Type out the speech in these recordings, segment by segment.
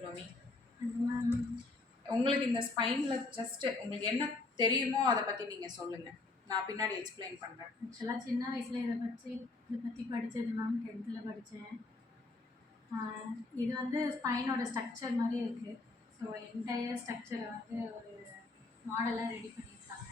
சுலோமி. Ma'am உங்களுக்கு இந்த ஸ்பைன்ல just உங்களுக்கு என்ன தெரியுமோ அதை பத்தி நீங்க சொல்லுங்க. நான் பின்னாடி எக்ஸ்பிளைன் பண்றேன். ஆக்சுவலாக சின்ன வயசில் இதை பற்றி படித்தது மேம் 10th படித்தேன். இது வந்து ஸ்பைனோட ஸ்ட்ரக்சர் மாதிரி இருக்குது. ஸோ என்டையர் ஸ்ட்ரக்சரை வந்து ஒரு மாடலாக ரெடி பண்ணியிருக்காங்க.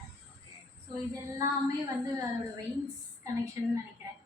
ஸோ இது எல்லாமே வந்து அதோட வெயின்ஸ் கனெக்ஷன் நினைக்கிறேன்.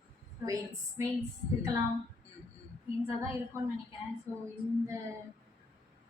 வெயின்ஸ் இருக்கலாம், வெயின்ஸாக தான் இருக்கும்னு நினைக்கிறேன். ஸோ இந்த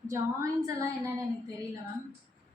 ஜாயின்ஸ் எல்லாம் என்னென்னு எனக்கு தெரியல ma'am.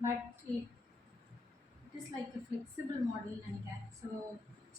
But it is like a flexible model நினைக்கிறேன். ஸோ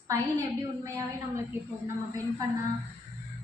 ஸ்பைன் எப்படி உண்மையாகவே நம்மளுக்கு இப்போ நம்ம பெண்ட் பண்ணால்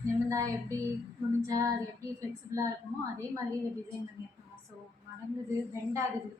நிமிந்தா எப்படி முடிஞ்சா அது எப்படி ஃப்ளெக்சிபிளாக இருக்குமோ அதே மாதிரி இதை டிசைன் பண்ணியிருக்காங்க. ஸோ மடங்குது, பெண்ட் ஆகுது.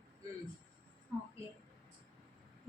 ஓகே,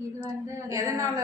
இது வந்து எதனால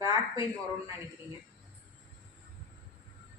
பேக் பெயின் வரும்னு நினைக்கிறீங்க?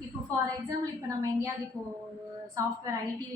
இப்போ ஃபார் எக்ஸாம்பிள் இப்போ நம்ம எங்கேயாவது இப்போது சாஃப்ட்வேர் ஐடி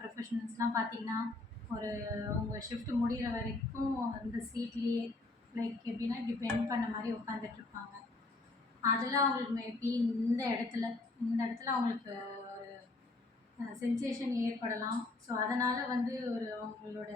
ப்ரொஃபஷனல்ஸ்லாம் பார்த்தீங்கன்னா ஒரு உங்கள் ஷிஃப்ட் முடிகிற வரைக்கும் அந்த சீட்லேயே லைக் எப்படின்னா இப்படி பெண்ட் பண்ண மாதிரி உட்காந்துட்ருப்பாங்க. அதில் அவங்களுக்கு மேபி இந்த இடத்துல அவங்களுக்கு ஒரு சென்சேஷன் ஏற்படலாம். ஸோ அதனால் வந்து ஒரு அவங்களோட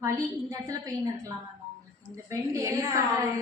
வலி இந்த இடத்துல பெயின் இருக்கலாம் மேம். அவங்களுக்கு இந்த பெண்ட்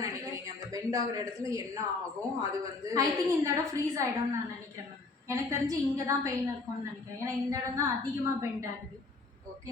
நினைக்கிறீங்க அந்த பெண்ட் ஆகிற இடத்துல என்ன ஆகும்? அது வந்து ஐ திங்க் இந்த இடம் ஃப்ரீஸ் ஆகிடும்னு நான் நினைக்கிறேன் மேம். எனக்கு தெரிஞ்சு இங்கே தான் பெயின் இருக்கும்னு நினைக்கிறேன். ஏன்னா இந்த இடம் தான் அதிகமாக பெண்ட் ஆகுது.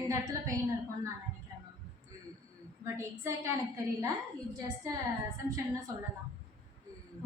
இந்த இடத்துல பெயின் இருக்கும்னு நான் நினைக்கிறேன் மேம். பட் எக்ஸாக்டாக எனக்கு தெரியல. இது ஜஸ்ட் அசம்ஷன்னு சொல்லலாம்.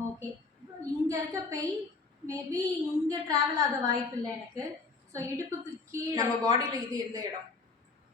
ஓகே, இங்கே இருக்க பெயின் மேபி இங்கே ட்ராவல் ஆக வாய்ப்பு இல்லை எனக்கு. ஸோ இடுப்புக்கு கீழே நம்ம பாடியில் இது எந்த இடம்?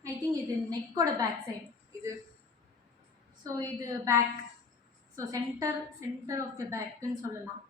ஐ திங்க் இது நெக்கோட பேக் சைடு. இது ஸோ இது back. So centre of the பேக்குன்னு சொல்லலாம்.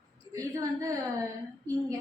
இது வந்து இங்கே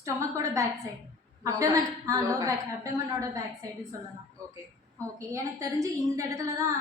ஸ்டொமக்கோட back side, abdomen, low back, அப்டமனோட பேக் சைடு சொல்லலாம். ஓகே ஓகே, எனக்கு தெரிஞ்சு இந்த இடத்துல தான்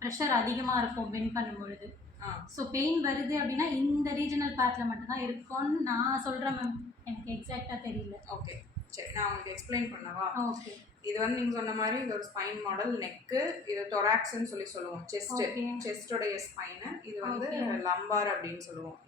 ப்ரெஷர் அதிகமாக இருக்கும் பெண்ட் பண்ணும்பொழுது. ஸோ பெயின் வருது அப்படின்னா இந்த ரீஜனல் பார்ட்டில் மட்டும்தான் இருக்கும்னு நான் சொல்கிறேன் மேம். எனக்கு எக்ஸாக்டாக தெரியல. ஓகே சரி, நான் உங்களுக்கு எக்ஸ்பிளைன் பண்ணவா? ஓகே, இது வந்து நீங்கள் சொன்ன மாதிரி இது ஒரு ஸ்பைன் மாடல். நெக்கு இது தொராக்ஸ்ன்னு சொல்லுவோம். செஸ்டோடைய ஸ்பைனு. இது வந்து லம்பார் அப்படின்னு சொல்லுவோம்,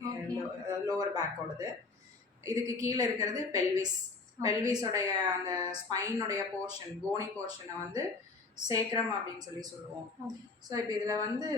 லோவர் பேக்கோடது. இதுக்கு கீழே இருக்கிறது பெல்விஸோடைய அந்த ஸ்பைனுடைய போர்ஷன், போனி போர்ஷனை வந்து சேக்ரம் அப்படின்னு சொல்லுவோம். ஸோ இப்போ இதில் வந்து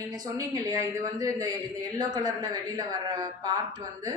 நீங்கள் சொன்னீங்க இல்லையா, இது வந்து இந்த எல்லோ கலரில் வெளியில் வர பார்ட் வந்து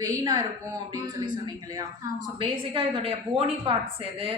வெயினாக இருக்கும் அப்படின்னு சொன்னீங்க இல்லையா. ஸோ பேசிக்காக இதோடைய போனி பார்ட்ஸ் எது,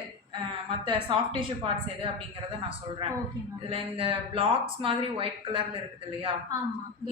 மற்ற சாஃப்ட் டிஷ்யூ பார்ட்ஸ் எது அப்படிங்கிறத நான் சொல்கிறேன். இதில் இந்த பிளாக்ஸ் மாதிரி ஒயிட் கலரில் இருக்குது இல்லையா,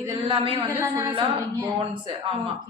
இது எல்லாமே வந்து ஃபுல்லாக போன்ஸ். ஆமாம்,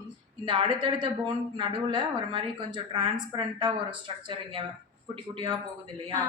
இந்த அடுத்தடுத்த போன் நடுவில் ஒரு மாதிரி கொஞ்சம் டிரான்ஸ்பரண்ட்டாக ஒரு ஸ்ட்ரக்சர் இங்கே குட்டி குட்டியாக போகுது இல்லையா,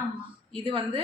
இது வந்து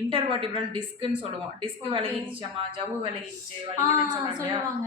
இன்டர்வர்டிபிரல் டிஸ்க்னு சொல்லுவோம். டிஸ்க் விலகிடுச்சம்மா, ஜவ்வு விலகிடுச்சு, வலிக்குதுன்னு சொல்றாங்க.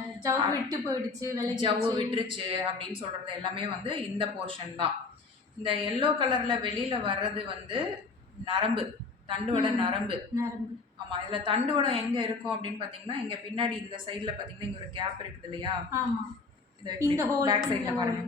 ஜவ்வு விட்டுருச்சு அப்படின்னு சொல்றது எல்லாமே வந்து இந்த போர்ஷன் தான். இந்த எல்லோ கலர்ல வெளியில வர்றது வந்து நரம்பு, தண்டுவட நரம்பு. ஆமா, இதுல தண்டுவடம் எங்க இருக்கும் அப்படின்னு பாத்தீங்கன்னா இங்க பின்னாடி இந்த சைட்ல பாத்தீங்கன்னா இங்க ஒரு கேப் இருக்குது இல்லையா, இந்த பேக் சைட்ல பாருங்க,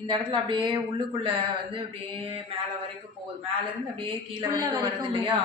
இந்த இடத்துல அப்படியே உள்ளுக்குள்ள வந்து அப்படியே மேல வரைக்கும் போகுது, மேல இருந்து அப்படியே கீழே வரைக்கும் வருது இல்லையா.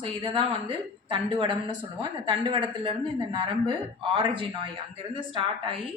ஸோ இதை தான் வந்து தண்டுவடம்னு சொல்லுவோம். இந்த தண்டுவடத்துல இருந்து இந்த நரம்பு ஆரிஜின் ஆகி அங்கிருந்து ஸ்டார்ட் ஆகி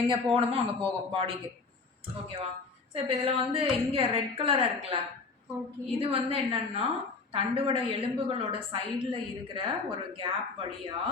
எங்க போகணுமோ அங்க போகும் பாடிக்கு. ஓகேவா? ஸோ இப்போ இதுல வந்து இங்க ரெட் கலரா இருக்குல்ல, இது வந்து என்னன்னா தண்டுவட எலும்புகளோட சைட்ல இருக்கிற ஒரு கேப் வழியா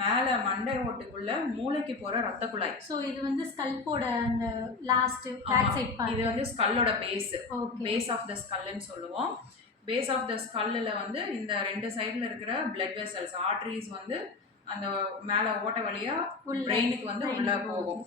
மேல மண்டை ஓட்டுக்குள்ள மூளைக்கு போற ரத்த குழாய். ஸோ இது வந்து ஸ்கல்போட அந்த லாஸ்ட் பேக் சைட் பார்ட். இது வந்து ஸ்கல்லோட பேஸ் ஆஃப் த ஸ்கல்லுன்னு சொல்லுவோம். பேஸ் ஆஃப் த ஸ்கல்லில் வந்து இந்த ரெண்டு சைடில் இருக்கிற பிளட் வெசல்ஸ், ஆர்டரிஸ் வந்து அந்த மேலே ஓட்ட வழியா பிரெயினுக்கு வந்து உள்ள போகும்.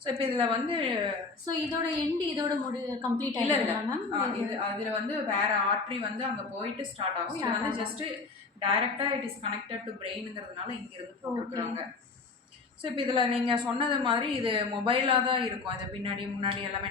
ஸோ இப்போ இதில் வந்து ஸோ இதோட எண்டு இதோட கம்ப்ளீட் இல்லை இது அதில் வந்து வேற ஆர்டரி வந்து அங்கே போயிட்டு ஸ்டார்ட் ஆகும். இது வந்து ஜஸ்ட் டைரக்டா இட் இஸ் கனெக்டட் டு பிரெயினுங்கிறதுனால இங்கிருந்து போட்டுருக்காங்க. ஸோ இப்போ இதில் நீங்கள் சொன்னது மாதிரி இது மொபைலாக தான் இருக்கும். இது பின்னாடி முன்னாடி எல்லாமே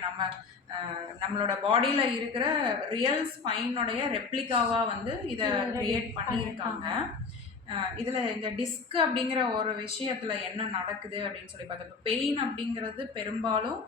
நம்மளோட பாடியில் இருக்கிற ரியல் ஸ்பைனுடைய ரெப்ளிகாவாக வந்து இதை கிரியேட் பண்ணியிருக்காங்க. இதில் இந்த டிஸ்க் அப்படிங்கிற ஒரு விஷயத்தில் என்ன நடக்குது அப்படின்னு சொல்லி பார்த்தோம். பெயின் அப்படிங்கிறது பெரும்பாலும்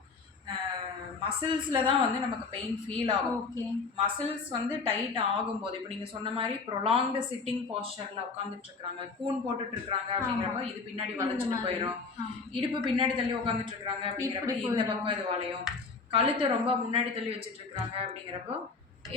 மசில்ஸில் தான் வந்து நமக்கு பெயின் ஃபீல் ஆகும். மசில்ஸ் வந்து டைட் ஆகும்போது, இப்போ நீங்கள் சொன்ன மாதிரி ப்ரொலாங்டு சிட்டிங் போஸ்டரில் உட்காந்துட்டு இருக்கிறாங்க, கூன் போட்டுட்டு இருக்கிறாங்க அப்படிங்கிறப்ப இது பின்னாடி வளைச்சிட்டு போயிடும். இடுப்பு பின்னாடி தள்ளி உட்காந்துட்டு இருக்கிறாங்க அப்படிங்கிறப்ப இந்த பக்கம் இது வளையும். கழுத்தை ரொம்ப முன்னாடி தள்ளி வச்சுட்டு இருக்கிறாங்க அப்படிங்கிறப்போ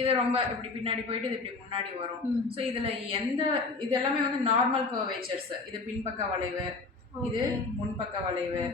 இது ரொம்ப இப்படி பின்னாடி போயிட்டு இது இப்படி முன்னாடி வரும். ஸோ இதில் இது எல்லாமே வந்து நார்மல் கர்வேச்சர்ஸ். இது பின்பக்க வளைவு, இது முன்பக்க வளைவு,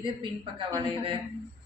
இது பின்பக்க வளைவு,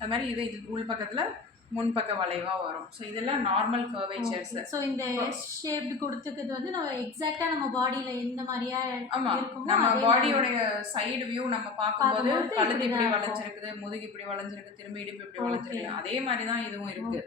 அது மாதிரி இது உள்பக்கத்தில் முன்பக்க வளைவா வரும். ஸோ இதெல்லாம் நார்மல் கர்வேச்சர்ஸ். ஸோ இந்த எஸ் ஷேப்டு கொடுத்துக்கிறது வந்து நம்ம எக்ஸாக்டா நம்ம பாடியில எந்த மாதிரியா இருக்குமோ நம்ம பாடியோட சைடு வியூ நம்ம பார்க்கும்போது கழுத்து இப்படி வளைஞ்சிருக்குது, முதுகு இப்படி வளைஞ்சிருக்கு, திரும்ப இடுப்பு இப்படி வளைஞ்சிருக்கு, அதே மாதிரி தான் இதுவும் இருக்கு.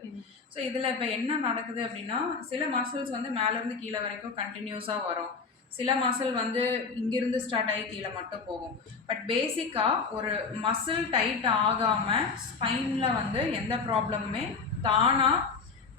ஸோ இதில் இப்போ என்ன நடக்குது அப்படின்னா சில மசில்ஸ் வந்து மேலேருந்து கீழே வரைக்கும் கண்டினியூஸாக வரும். சில மசில் வந்து இங்கிருந்து ஸ்டார்ட் ஆகி கீழே மட்டும் போகும். பட் பேசிக்காக ஒரு மசில் டைட் ஆகாமல் ஸ்பைனில் வந்து எந்த ப்ராப்ளமுமே தானாக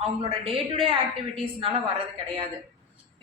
அவங்களோட டே டு டே ஆக்டிவிட்டீஸ்னால வர்றது கிடையாது.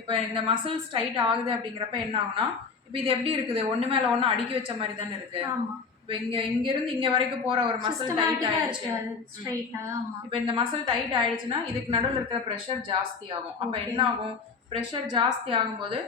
இப்போ இந்த மசில்ஸ் டைட் ஆகுது அப்படிங்கிறப்ப என்ன ஆகுனா, இப்போ இது எப்படி இருக்குது, ஒன்று மேலே ஒன்று அடுக்கி வச்ச மாதிரி தானே இருக்கு. இப்போ இங்கிருந்து இங்கே வரைக்கும் போகிற ஒரு மசில் டைட் ஆயிடுச்சு. இப்போ இந்த மசில் டைட் ஆயிடுச்சுன்னா இதுக்கு நடுவில் இருக்கிற ப்ரெஷர் ஜாஸ்தி ஆகும். அப்போ என்ன ஆகும், ப்ரெஷர் ஜாஸ்தி ஆகும்போது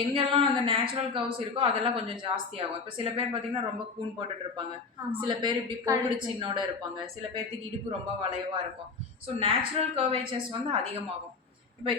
எங்கெல்லாம் அந்த நேச்சுரல் கர்வ்ஸ் இருக்கோ அதெல்லாம் கொஞ்சம் ஜாஸ்தி ஆகும். இப்போ சில பேர் பார்த்தீங்கன்னா ரொம்ப கூன் போட்டுட்டு இருப்பாங்க, சில பேர் இப்படி கோடு சின்னோட இருப்பாங்க, சில பேர்த்துக்கு இடுப்பு ரொம்ப வளைவாக இருக்கும். ஸோ நேச்சுரல் கர்வேச்சர்ஸ் வந்து அதிகமாகும்.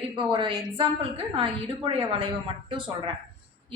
இப்போ ஒரு எக்ஸாம்பிளுக்கு நான் இடுப்புடைய வளைவை மட்டும் சொல்கிறேன்.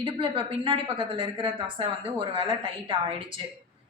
இடுப்பில் இப்போ பின்னாடி பக்கத்தில் இருக்கிற தசை வந்து ஒரு வேளை டைட் ஆயிடுச்சு,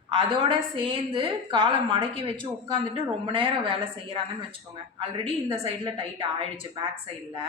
அதோட சேர்ந்து காலை மடக்கி வச்சு உட்காந்துட்டு ரொம்ப நேரம் வேலை செய்கிறாங்கன்னு வச்சுக்கோங்க. ஆல்ரெடி இந்த சைடில் டைட் ஆயிடுச்சு பேக் சைடில்,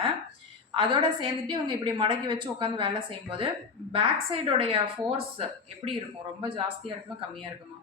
அதோட சேர்ந்துட்டு இவங்க இப்படி மடக்கி வச்சு உட்காந்து வேலை செய்யும்போது பேக் சைடோடைய ஃபோர்ஸ் எப்படி இருக்கும், ரொம்ப ஜாஸ்தியாக இருக்குமா கம்மியாக இருக்குமா?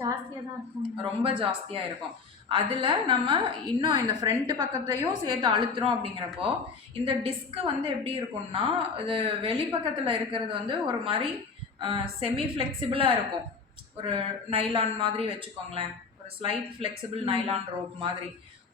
ஜாஸ்தியாக தான் இருக்கும், ரொம்ப ஜாஸ்தியாக இருக்கும். அதில் நம்ம இன்னும் இந்த ஃப்ரண்ட் பக்கத்தையும் சேர்த்து அழுத்துறோம் அப்படிங்கிறப்போ இந்த டிஸ்க்கு வந்து எப்படி இருக்கும்னா, இது வெளிப்பக்கத்தில் இருக்கிறது வந்து ஒரு மாதிரி செமி ஃப்ளெக்சிபிளாக இருக்கும். ஒரு நைலான் மாதிரி வச்சுக்கோங்களேன், ஒரு ஸ்லைட் ஃப்ளெக்சிபிள் நைலான் ரோப் மாதிரி.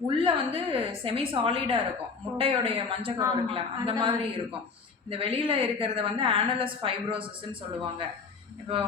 உள்ளே வந்து செமி சாலிடாக இருக்கும், முட்டையோடைய மஞ்சக்கரு இருக்குல்ல அந்த மாதிரி இருக்கும். இந்த வெளியில் இருக்கிறத வந்து ஆனலஸ் ஃபைப்ரோசிஸ்ன்னு சொல்லுவாங்க. இப்போ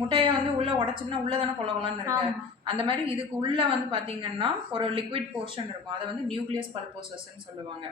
முட்டையை வந்து உள்ளே உடச்சோம்னா உள்ளே தானே கொலகொலான்னு இருக்கு, அந்த மாதிரி இதுக்கு உள்ளே வந்து பார்த்தீங்கன்னா ஒரு லிக்விட் போர்ஷன் இருக்கும், அதை வந்து நியூக்ளியஸ் பல்போசஸ்ன்னு சொல்லுவாங்க.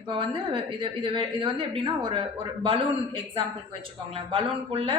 இப்போ வந்து இது வந்து எப்படின்னா ஒரு பலூன் எக்ஸாம்பிளுக்கு வச்சுக்கோங்களேன். பலூனுக்குள்ளே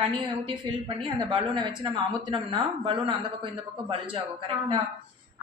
தண்ணியை ஊற்றி ஃபில் பண்ணி அந்த பலூனை வச்சு நம்ம அமுத்தினோம்னா பலூன் அந்த பக்கம் இந்த பக்கம் பல்ஜ் ஆகும், கரெக்டாக?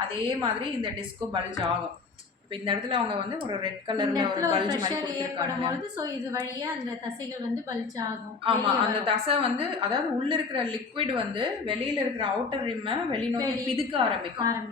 அதே மாதிரி இந்த டிஸ்கோ பல்ஜ் ஆகும். இப்போ இந்த இடத்துல அவங்க வந்து ஒரு ரெட் கலர்ல ஒரு பல்ஜ் மாதிரி கொடுத்திருக்காங்க. சோ இது வழியா அந்த தசைகள் வந்து பல்ஜ் ஆகும். ஆமா, அந்த தசை வந்து அதாவது உள்ள இருக்கிற லிக்விட் வந்து வெளியில இருக்கிற அவுட்டர் ரிம்மை வெளிநோக்கி பிதுக்க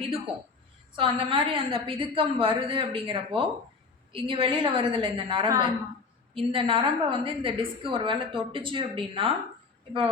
பிதுக்கும். ஸோ அந்த மாதிரி அந்த பிதுக்கம் வருது அப்படிங்கிறப்போ இங்க வெளியில வருதுல்ல இந்த நரம்பு, இந்த நரம்பை வந்து இந்த டிஸ்க் ஒரு வேளை தொட்டுச்சு அப்படின்னா, இப்போ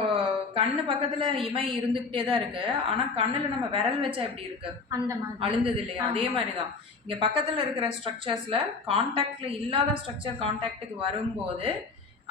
கண்ணு பக்கத்துல இமை இருந்துகிட்டே தான் இருக்கு, ஆனா கண்ணுல நம்ம விரல் வச்சா எப்படி இருக்கு, அந்த மாதிரி அழுந்தது இல்லையா? அதே மாதிரிதான் இங்க பக்கத்துல இருக்கிற ஸ்ட்ரக்சர்ஸ்ல கான்டாக்ட்ல இல்லாத ஸ்ட்ரக்சர் கான்டாக்டுக்கு வரும்போது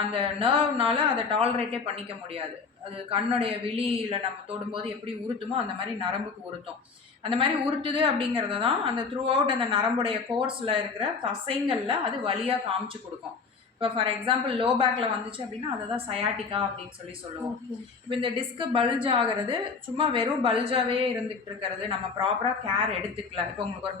அந்த நர்வ்னால அதை டாலரேட்டே பண்ணிக்க முடியாது. அது கண்ணுடைய விழியில நம்ம தொடும்போது எப்படி உறுத்துமோ அந்த மாதிரி நரம்புக்கு உறுத்தும். அந்த மாதிரி உறுத்துது அப்படிங்கிறத தான் அந்த த்ரூ அவுட் அந்த நரம்புடைய கோர்ஸ்ல இருக்கிற தசைங்கள்ல அது வலியா காமிச்சு கொடுக்கும். இப்போ ஃபார் எக்ஸாம்பிள் லோ பேக்கில் வந்துச்சு அப்படின்னா அதை தான் சயாட்டிக்கா அப்படின்னு சொல்லுவோம். இப்போ இந்த டிஸ்க்கு பல்ஜ் ஆகிறது சும்மா வெறும் பல்ஜாகவே இருந்துகிட்டு இருக்கிறது, நம்ம ப்ராப்பராக கேர் எடுத்துக்கல. இப்போ உங்களுக்கு ஒரு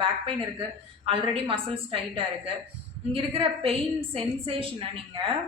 பேக் பெயின் இருக்குது, ஆல்ரெடி மசில்ஸ் டைட்டாக இருக்குது, இங்கே இருக்கிற பெயின் சென்சேஷனை நீங்கள்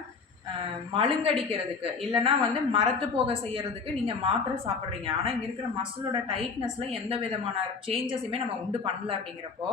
மழுங்கடிக்கிறதுக்கு இல்லைனா வந்து மரத்து போக செய்யறதுக்கு நீங்கள் மாத்திரை சாப்பிட்றீங்க. ஆனால் இங்கே இருக்கிற மசிலோட டைட்னஸில் எந்த விதமான சேஞ்சஸுமே நம்ம உண்டு பண்ணல அப்படிங்கிறப்போ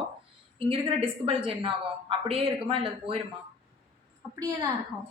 இங்கே இருக்கிற டிஸ்க் பல்ஜ் என்ன ஆகும், அப்படியே இருக்குமா இல்லை போயிருமா? அப்படியே தான் இருக்கும்.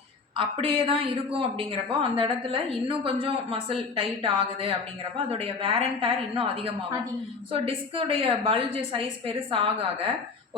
அப்படியே தான் இருக்கும் அப்படிங்கிறப்போ அந்த இடத்துல இன்னும் கொஞ்சம் மசில் டைட் ஆகுது அப்படிங்கிறப்போ அதோடைய வேர் அண்ட் டேர் இன்னும் அதிகமாகும். ஸோ டிஸ்கோடைய பல்ஜ் சைஸ் பெருசாக ஆக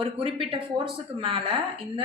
ஒரு குறிப்பிட்ட ஃபோர்ஸுக்கு மேலே இந்த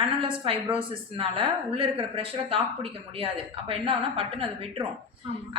ஆனலஸ் ஃபைப்ரோசிஸ்னால உள்ள இருக்கிற ப்ரெஷரை தாக்கு பிடிக்க முடியாது. அப்போ என்ன ஆகுனா பட்டுன்னு அது விட்டுரும்.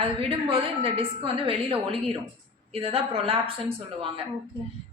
அது விடும்போது இந்த டிஸ்க் வந்து வெளியில ஒழுகிரும். இதை தான் ப்ரொலாப்ஸ்ன்னு சொல்லுவாங்க.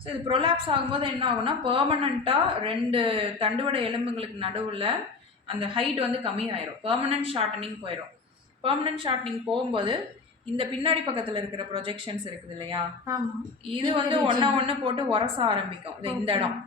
ஸோ இது ப்ரொலாப்ஸ் ஆகும்போது என்ன ஆகுனா பெர்மனண்ட்டாக 2 தண்டுவடை எலும்புங்களுக்கு நடுவில் அந்த ஹைட் வந்து கம்மியாயிரும், பெர்மனன்ட் ஷார்ட்டனிங் போயிடும். பெர்மனன்ட் ஷார்ட்டனிங் போகும்போது இந்த பின்னாடி பக்கத்தில் இருக்கிற ப்ரொஜெக்ஷன்ஸ் இருக்குது இல்லையா, இது வந்து ஒன்று போட்டு உரச ஆரம்பிக்கும். இந்த இடம்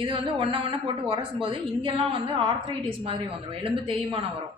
இது வந்து ஒன்று போட்டு உரசும் போது இங்கெல்லாம் வந்து ஆர்த்ரைட்டிஸ் மாதிரி வந்துடும், எலும்பு தேய்மானம் வரும்.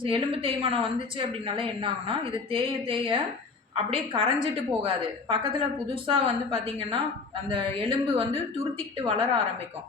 ஸோ எலும்பு தேய்மானம் வந்துச்சு அப்படின்னால என்ன ஆகுனா இது தேய தேய அப்படியே கரைஞ்சிட்டு போகாது, பக்கத்தில் புதுசாக வந்து பார்த்தீங்கன்னா அந்த எலும்பு வந்து துருத்திக்கிட்டு வளர ஆரம்பிக்கும்.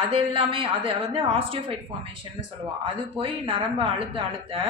அது எல்லாமே அது வந்து ஆஸ்டியோஃபைட் ஃபார்மேஷன்னு சொல்லுவோம். அது போய் நரம்பு அழுத்த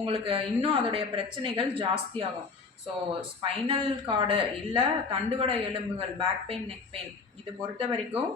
உங்களுக்கு இன்னும் அதோடைய பிரச்சனைகள் ஜாஸ்தியாகும். ஸோ ஸ்பைனல் கார்டு இல்லை தண்டுவட எலும்புகள், பேக் பெயின், நெக் பெயின் இது பொறுத்த வரைக்கும்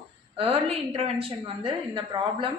ஏர்லி இன்டர்வென்ஷன் வந்து இந்த ப்ராப்ளம்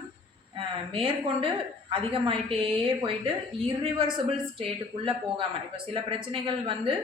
மேற்கொண்டு அதிகமாயிட்டே போயிட்டு இர்ரிவர்சிபிள் ஸ்டேட்டுக்குள்ளே போகாமல், இப்போ சில பிரச்சனைகள் வந்து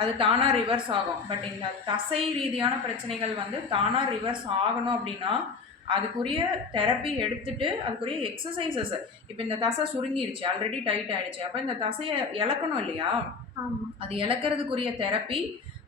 அது தானாக ரிவர்ஸ் ஆகும். பட் இந்த தசை ரீதியான பிரச்சனைகள் வந்து தானாக ரிவர்ஸ் ஆகணும் அப்படின்னா அதுக்குரிய தெரப்பி எடுத்துட்டு அதுக்குரிய எக்ஸசைசஸ். இப்போ இந்த தசை சுருங்கிடுச்சு, ஆல்ரெடி டைட் ஆகிடுச்சு, அப்போ இந்த தசையை இழக்கணும் இல்லையா? அது இழக்கிறதுக்குரிய தெரப்பி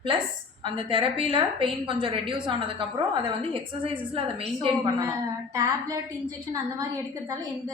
ப்ளஸ் அந்த தெரப்பியில் பெயின் கொஞ்சம் ரெடியூஸ் ஆனதுக்கப்புறம் அதை வந்து எக்ஸசைசஸில் அதை மெயின்டைன் பண்ணணும். டேப்லெட் இன்ஜெக்ஷன் அந்த மாதிரி எடுக்கிறதால எந்த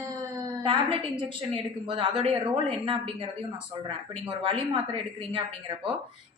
டேப்லெட் இன்ஜெக்ஷன் எடுக்கும்போது அதோடைய ரோல் என்ன அப்படிங்கிறதையும் நான் சொல்கிறேன். இப்போ நீங்கள் ஒரு வலி மாத்திரை எடுக்கிறீங்க அப்படிங்கிறப்போ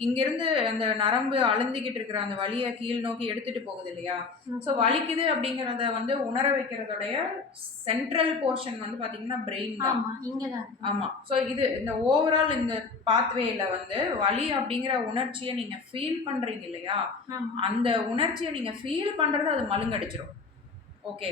இங்கேருந்து அந்த நரம்பு அழுந்திக்கிட்டு இருக்கிற அந்த வலியை கீழ் நோக்கி எடுத்துகிட்டு போகுது இல்லையா? ஸோ வலிக்குது அப்படிங்கிறத வந்து உணர வைக்கிறதோடைய சென்ட்ரல் போர்ஷன் வந்து பார்த்தீங்கன்னா பிரெயின் தான். இங்கே தான். ஆமாம். ஸோ இது இந்த ஓவரால் இந்த பாத்வேயில் வந்து வலி அப்படிங்கிற உணர்ச்சியை நீங்கள் ஃபீல் பண்ணுறீங்க இல்லையா? அந்த உணர்ச்சியை நீங்கள் ஃபீல் பண்ணுறது அது மழுங்கடிச்சிடும். ஓகே,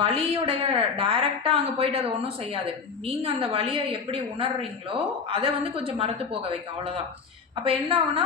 வலியுடைய டைரக்டாக அங்கே போயிட்டு அதை ஒன்றும் செய்யாது. நீங்கள் அந்த வலியை எப்படி உணர்றீங்களோ அதை வந்து கொஞ்சம் மறத்து போக வைக்கும், அவ்வளோதான். அப்போ என்ன ஆகுனா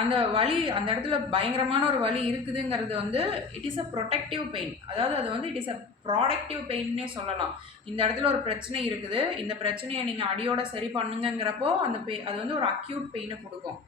அந்த வலி அந்த இடத்துல பயங்கரமான ஒரு வலி இருக்குதுங்கிறது வந்து it is a protective pain. அதாவது அது வந்து இட் இஸ் அ ப்ராடக்டிவ் பெயின்னே சொல்லலாம். இந்த இடத்துல ஒரு பிரச்சனை இருக்குது, இந்த பிரச்சனையை நீங்கள் அடியோட சரி பண்ணுங்கிறப்போ அந்த அது வந்து ஒரு அக்யூட் பெயினை கொடுக்கும்.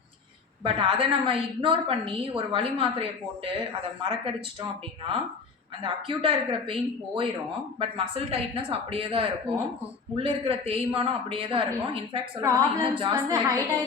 பட் அதை நம்ம இக்னோர் பண்ணி ஒரு வலி மாத்திரையை போட்டு அதை மறக்கடிச்சிட்டோம் அப்படின்னா அந்த அக்யூட்டாக இருக்கிற பெயின் போயிடும். பட் மசில் டைட்னஸ் அப்படியே தான் இருக்கும், உள்ள இருக்கிற தேய்மானம் அப்படியே தான் இருக்கும். இன்ஃபேக்ட் சொல்லணும் ஜாஸ்தி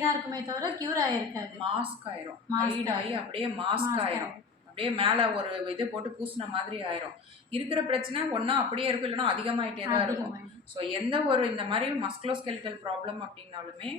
தான் இருக்குமே தவிர கியூர் ஆயிருக்காது. மாஸ்க் ஆயிரும், ஹைட் ஆகி அப்படியே மாஸ்க் ஆயிரும், அப்படியே மேலே ஒரு இது போட்டு பூசின மாதிரி ஆயிரும். இருக்கிற பிரச்சனை ஒன்றா அப்படியே இருக்கும், இல்லைன்னா அதிகமாயிட்டே தான் இருக்கும். ஸோ எந்த ஒரு இந்த மாதிரி மஸ்குலோஸ்கெலிட்டல் ப்ராப்ளம் அப்படின்னாலுமே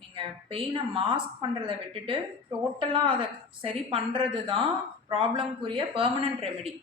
நீங்கள் பெயினை மாஸ்க் பண்ணுறதை விட்டுட்டு டோட்டலாக அதை சரி பண்ணுறது தான் ப்ராப்ளம்க்குரிய பெர்மனன்ட் ரெமெடி.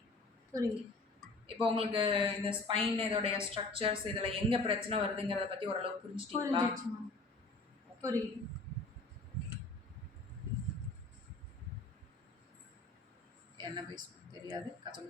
இப்போ உங்களுக்கு இந்த ஸ்பைன் இதோடைய ஸ்ட்ரக்சர்ஸ் இதில் எங்கே பிரச்சனை வருதுங்கிறத பற்றி ஓரளவு புரிஞ்சுட்டீங்களா? புரியுது. என்ன பேசணும் தெரியாது, கச்சம்